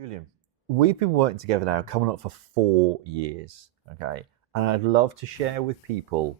Julian, we've been working together now coming up for 4 years, okay? And I'd love to share with people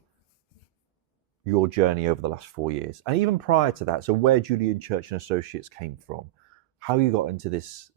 your journey over the last 4 years, and even prior to that. So where Julian Church Associates came from, how you got into this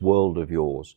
world of yours,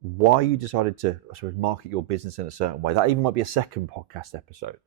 why you decided to sort of market your business in a certain way. That even might be a second podcast episode,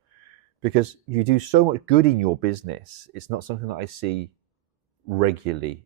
because you do so much good in your business. It's not something that I see regularly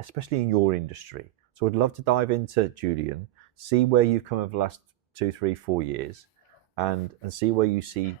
especially in your industry. So I'd love to dive into Julian, see where you've come over the last 2, 3, 4 years, and see where you see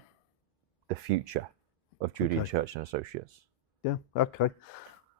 the future of Julian Church and Associates. Yeah, okay.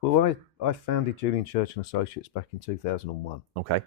Well, I founded Julian Church and Associates back in 2001. Okay.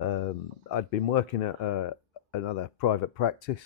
I'd been working at another private practice,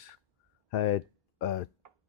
had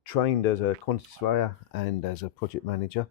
trained as a quantity surveyor and as a project manager,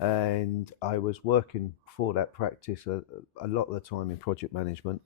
and I was working for that practice a lot of the time in project management,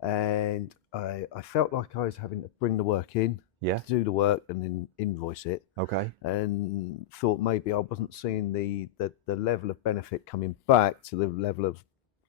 and I felt like I was having to bring the work in, do the work and then invoice it. Okay. And thought maybe I wasn't seeing the level of benefit coming back to the level of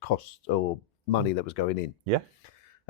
cost or money that was going in. Yeah.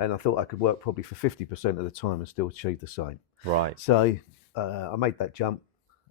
And I thought I could work probably for 50% of the time and still achieve the same. Right. So I made that jump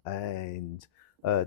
and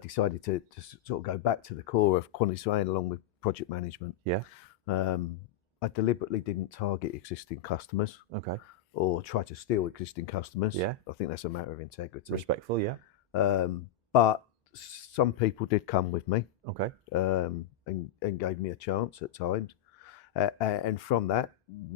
decided to sort of go back to the core of quantity surveying along with project management. Yeah. I deliberately didn't target existing customers. Okay. Or try to steal existing customers. Yeah. I think that's a matter of integrity. Respectful, yeah. But some people did come with me. Okay. And gave me a chance at times. And from that,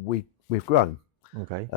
we've grown. Okay.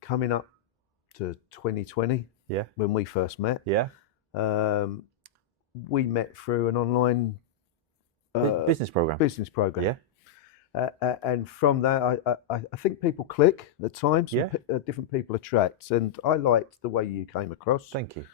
Coming up to 2020, when we first met, we met through an online business program. Yeah. And from that, I think people click at times. Yeah. Different people attract, and I liked the way you came across. Thank you.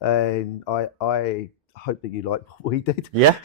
And I hope that you liked what we did. Yeah.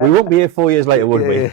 We wouldn't be here 4 years later, would we?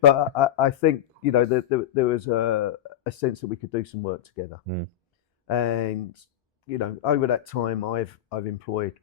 But I think there was a sense that we could do some work together. And over that time, I've employed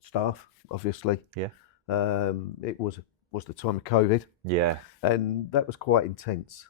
staff, obviously. Yeah. It was the time of COVID. Yeah. And that was quite intense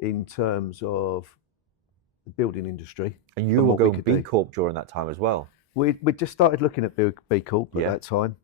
in terms of the building industry. And you were going Bcorp during that time as well. We just started looking at Bcorp at that time.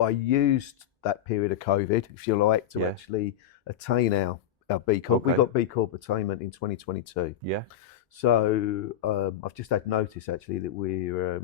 I used that period of COVID, if you like, to actually attain our Bcorp. Okay. We got Bcorp attainment in 2022. Yeah. So I've just had notice actually that we're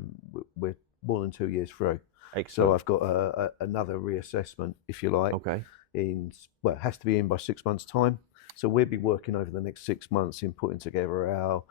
more than 2 years through. Excellent. So I've got another reassessment, if you like. Okay. It has to be in by 6 months' time. So we'll be working over the next 6 months in putting together our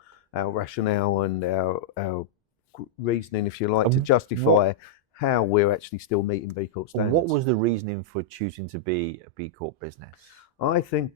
rationale and our reasoning, if you like, to justify how we're actually still meeting Bcorp standards. What was the reasoning for choosing to be a Bcorp business? I think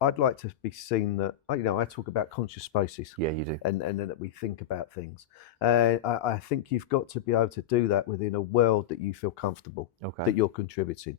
I'd like to be seen that, I talk about conscious spaces. Yeah, you do. And that we think about things. I think you've got to be able to do that within a world that you feel comfortable, that you're contributing.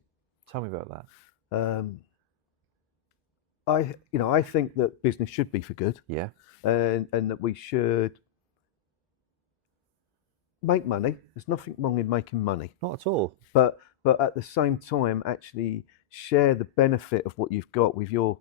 Tell me about that. I think that business should be for good. Yeah. And that we should make money. There's nothing wrong in making money. Not at all. But at the same time, actually share the benefit of what you've got with your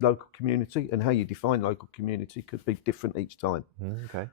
local community, and how you define local community could be different each time. Okay.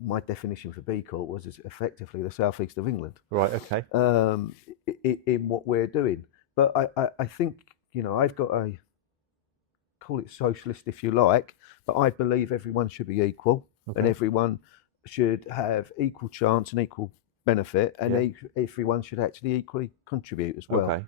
My definition for Bcorp was effectively the southeast of England. Right. Okay. In what we're doing, but I think I've got call it socialist if you like, but I believe everyone should be equal, and everyone should have equal chance and equal benefit, and everyone should actually equally contribute as well. Okay.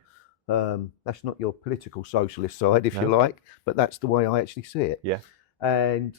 That's not your political socialist side, if you like, but that's the way I actually see it. Yeah. And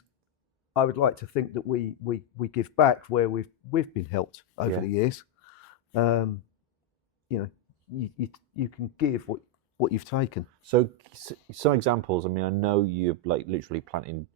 I would like to think that we give back where we've been helped over the years. You can give what you've taken. So some examples. I mean, I know you're literally planting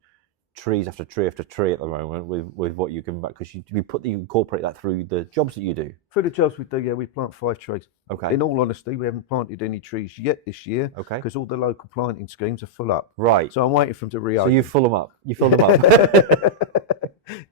trees after tree after tree at the moment with what you can back, because you incorporate that through the jobs that you do. Through the jobs we do, we plant 5 trees. Okay. In all honesty, we haven't planted any trees yet this year. Okay. Because all the local planting schemes are full up. Right. So I'm waiting for them to reopen. So you fill them up. You fill them up.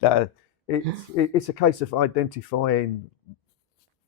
No, it's a case of identifying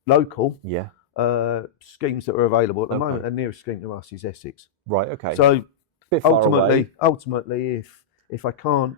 local. Yeah. schemes that are available at the Okay. moment. The nearest scheme to us is Essex. Right. Okay. So Bit far away. ultimately, if I can't,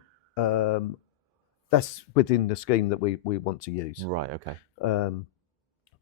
that's within the scheme that we want to use. Right. Okay.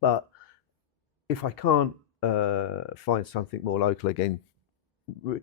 But if I can't find something more local again,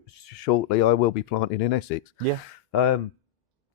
shortly I will be planting in Essex. Yeah.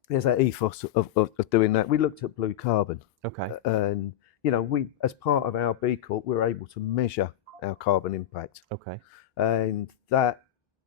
There's that ethos of doing that. We looked at blue carbon, Okay. and we, as part of our Bcorp, we're able to measure our carbon impact, Okay. and that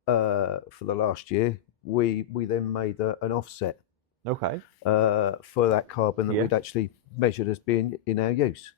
for the last year we then made an offset Okay. for that carbon that Yeah. we'd actually measured as being in our use.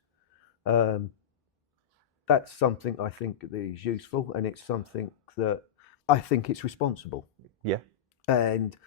That's something I think that is useful, and it's something that I think it's responsible. Yeah. And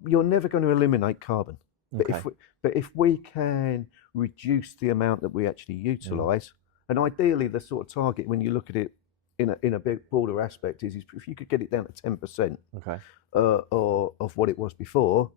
you're never going to eliminate carbon, Okay. but if we can reduce the amount that we actually utilise, and ideally the sort of target when you look at it in a bit broader aspect is if you could get it down to 10%. Okay. Or of what it was before,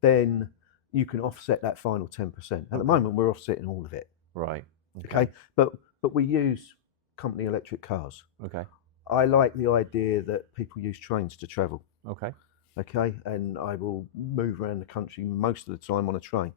then you can offset that final 10%. At the moment, we're offsetting all of it. Right. Okay, but we use company electric cars. Okay. I like the idea that people use trains to travel. Okay. Okay, and I will move around the country most of the time on a train.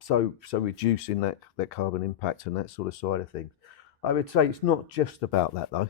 So reducing that carbon impact and that sort of side of things. I would say it's not just about that though.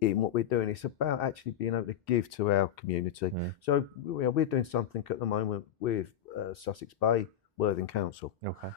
In what we're doing, it's about actually being able to give to our community. So we're doing something at the moment with Sussex Bay Worthing Council. Okay.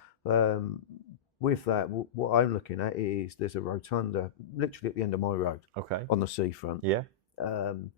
With that, what I'm looking at is there's a rotunda literally at the end of my road. Okay. On the seafront. Yeah.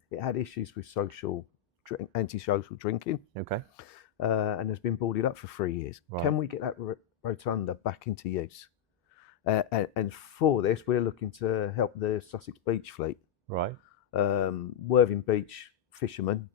It had issues with antisocial drinking. Okay. And has been boarded up for 3 years. Right. Can we get that rotunda back into use? And for this, we're looking to help the Sussex Beach Fleet. Right. Worthing Beach fishermen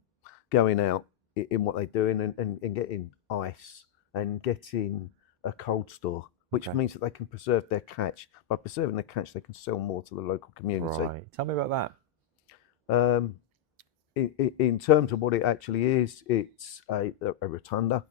going out in what they're doing and getting ice and getting a cold store, which means that they can preserve their catch. By preserving their catch, they can sell more to the local community. Right. Tell me about that. In terms of what it actually is, it's a rotunda.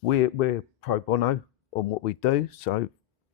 We're pro bono on what we do, so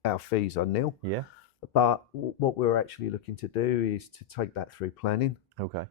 our fees are nil. Yeah. But what we're actually looking to do is to take that through planning. Okay.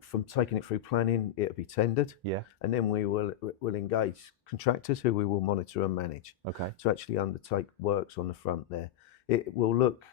From taking it through planning, it'll be tendered. Yeah. And then we'll engage contractors who we will monitor and manage. Okay. To actually undertake works on the front there. It will look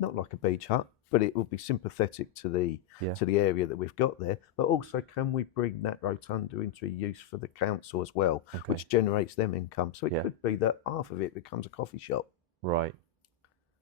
not like a beach hut, but it will be sympathetic to the area that we've got there. But also, can we bring that rotunda into use for the council as well, which generates them income? So it could be that half of it becomes a coffee shop. Right.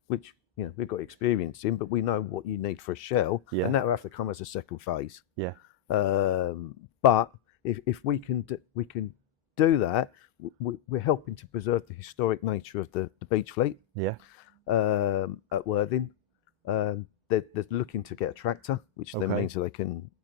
Which we've got experience in, but we know what you need for a shell, and that will have to come as a second phase. Yeah. But if we can do that, we're helping to preserve the historic nature of the beach fleet. Yeah. At Worthing. They're looking to get a tractor, which then means that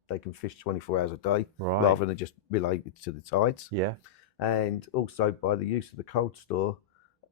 they can fish 24 hours a day, rather than just related to the tides. Yeah. And also, by the use of the cold store,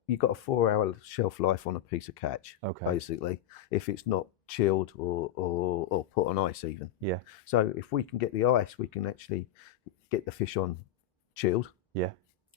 you've got a 4-hour shelf life on a piece of catch, basically, if it's not chilled or put on ice even. Yeah. So if we can get the ice, we can actually get the fish on chilled. Yeah.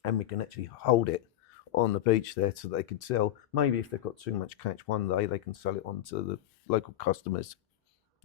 And we can actually hold it on the beach there so they can sell. Maybe if they've got too much catch one day, they can sell it on to the local customers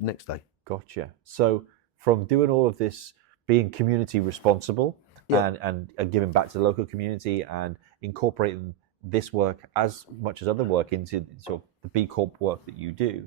the next day. Gotcha. So from doing all of this, being community responsible and giving back to the local community and incorporating this work as much as other work into sort of the B Corp work that you do,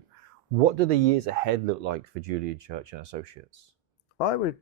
what do the years ahead look like for Julian Church and Associates? I would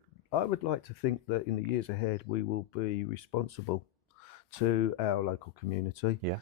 like to think that in the years ahead we will be responsible to our local community. Yeah.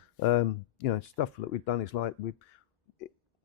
Stuff that we've done is like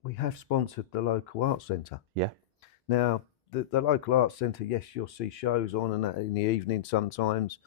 we have sponsored the local arts centre. Yeah. Now the local arts centre, yes, you'll see shows on and that in the evening sometimes,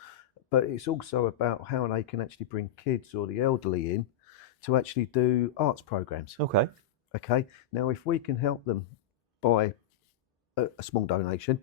but it's also about how they can actually bring kids or the elderly in to actually do arts programs. Okay. Now, if we can help them by a small donation,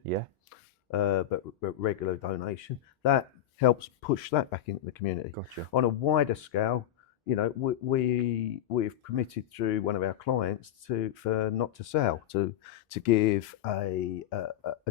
but regular donation, that helps push that back into the community. Gotcha. On a wider scale, we've committed through one of our clients for not to sell, to give a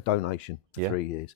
donation for 3 years.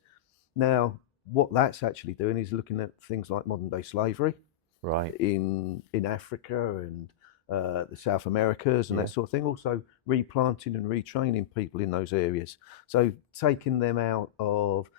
Now, what that's actually doing is looking at things like modern day slavery, right, in Africa and the South Americas and Yeah. that sort of thing. Also replanting and retraining people in those areas. So taking them out of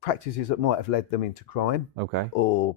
practices that might have led them into crime Okay. or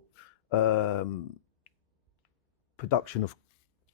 production of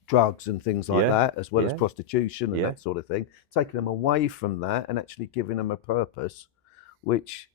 drugs and things like Yeah. that, as well as Yeah. prostitution and Yeah. that sort of thing, taking them away from that and actually giving them a purpose which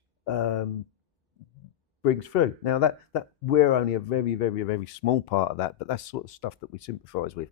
brings through. Now that we're only a very, very, very small part of that, but that's sort of stuff that we sympathise with.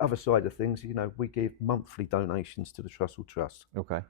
Other side of things, you know, we give monthly donations to the Trussell Trust. Okay.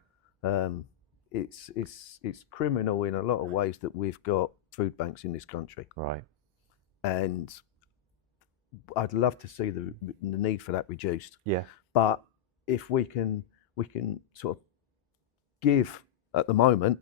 It's criminal in a lot of ways that we've got food banks in this country, Right. and I'd love to see the need for that reduced. Yeah. But if we can sort of give at the moment,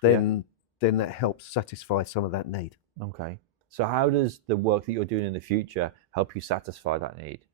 then that helps satisfy some of that need. Okay. So how does the work that you're doing in the future help you satisfy that need?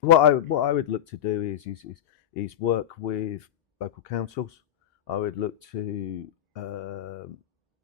What I would look to do is work with local councils. I would look to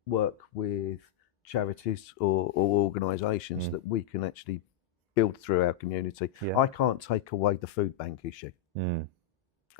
work with charities or organisations that we can actually build through our community. Yeah. I can't take away the food bank issue.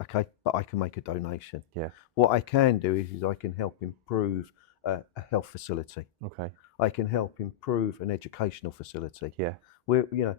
Okay, but I can make a donation. Yeah. What I can do is I can help improve a health facility. Okay. I can help improve an educational facility. Yeah. We're, you know,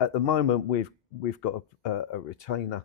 at the moment we've got a retainer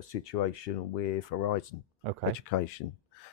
situation with Horizon Okay. Education.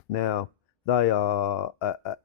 Now they are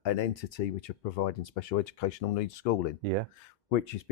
an entity which are providing special educational needs schooling. Yeah. Which is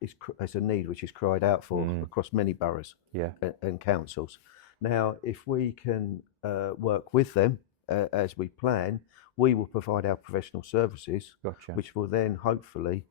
it's a need which is cried out for across many boroughs. Yeah. And councils. Now, if we can work with them as we plan, we will provide our professional services, Gotcha. which will then hopefully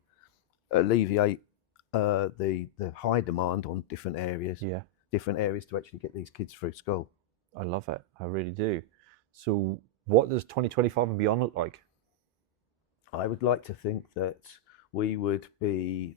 alleviate the high demand on different areas. Yeah. Different areas to actually get these kids through school. I love it. I really do. So what does 2025 and beyond look like? I would like to think that we would be,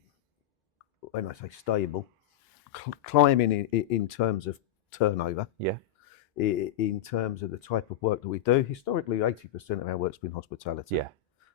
when I say stable, climbing in terms of turnover. Yeah. In terms of the type of work that we do. Historically, 80% of our work's been hospitality. Yeah.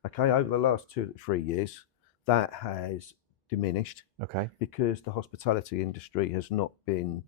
Okay, over the last 2 to 3 years, that has diminished. Okay. Because the hospitality industry has not been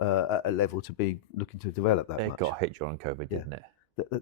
at a level to be looking to develop that much. It got hit during COVID, didn't it?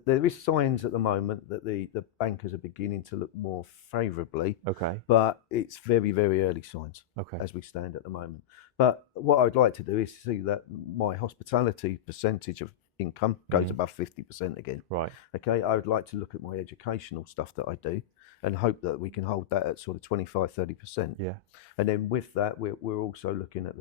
There is signs at the moment that the bankers are beginning to look more favourably. Okay. But it's very, very early signs. Okay. As we stand at the moment. But what I'd like to do is see that my hospitality percentage of income goes above 50% again. Right. Okay. I would like to look at my educational stuff that I do and hope that we can hold that at sort of 25-30%. Yeah. And then with that, we're also looking at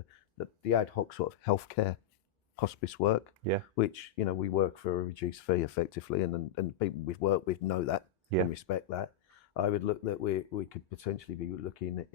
the ad hoc sort of healthcare hospice work. Yeah. Which, you know, we work for a reduced fee effectively, and people we've worked with know that and respect that. I would look that we could potentially be looking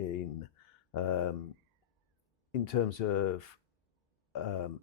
in terms of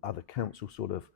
other council sort of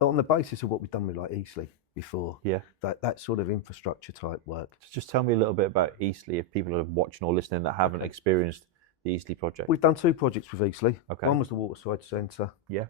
on the basis of what we've done with like Eastleigh before. Yeah. That sort of infrastructure type work. Just tell me a little bit about Eastleigh if people are watching or listening that haven't experienced the Eastleigh project. We've done 2 projects with Eastleigh. Okay. One was the Waterside Centre. Yeah.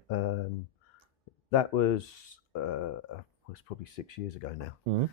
That was it's probably 6 years ago now.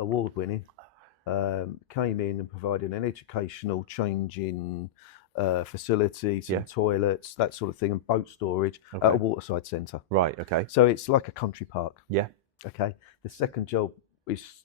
Award winning. Came in and provided an educational changing facilities, some toilets, that sort of thing, and boat storage at a waterside centre. Right. Okay. So it's like a country park. Yeah. Okay. The second job is,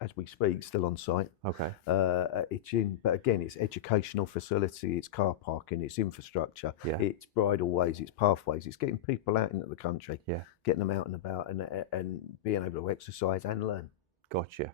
as we speak, still on site. Okay. But again, it's educational facility, it's car parking, it's infrastructure, it's bridleways, it's pathways, it's getting people out into the country, getting them out and about, and being able to exercise and learn. Gotcha.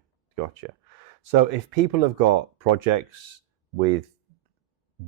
So if people have got projects with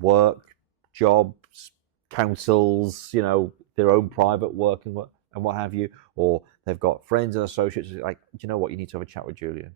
work, jobs, councils, you know, their own private work and what have you, or they've got friends and associates, like, do you know what, you need to have a chat with Julian.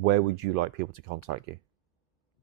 Where would you like people to contact you?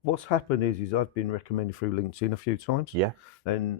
What's happened is I've been recommended through LinkedIn a few times. Yeah. And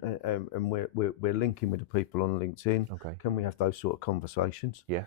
we're linking with the people on LinkedIn. Okay. Can we have those sort of conversations? Yeah.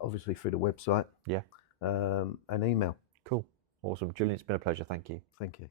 Obviously through the website. Yeah. And email. Cool. Awesome. Julian, it's been a pleasure. Thank you. Thank you.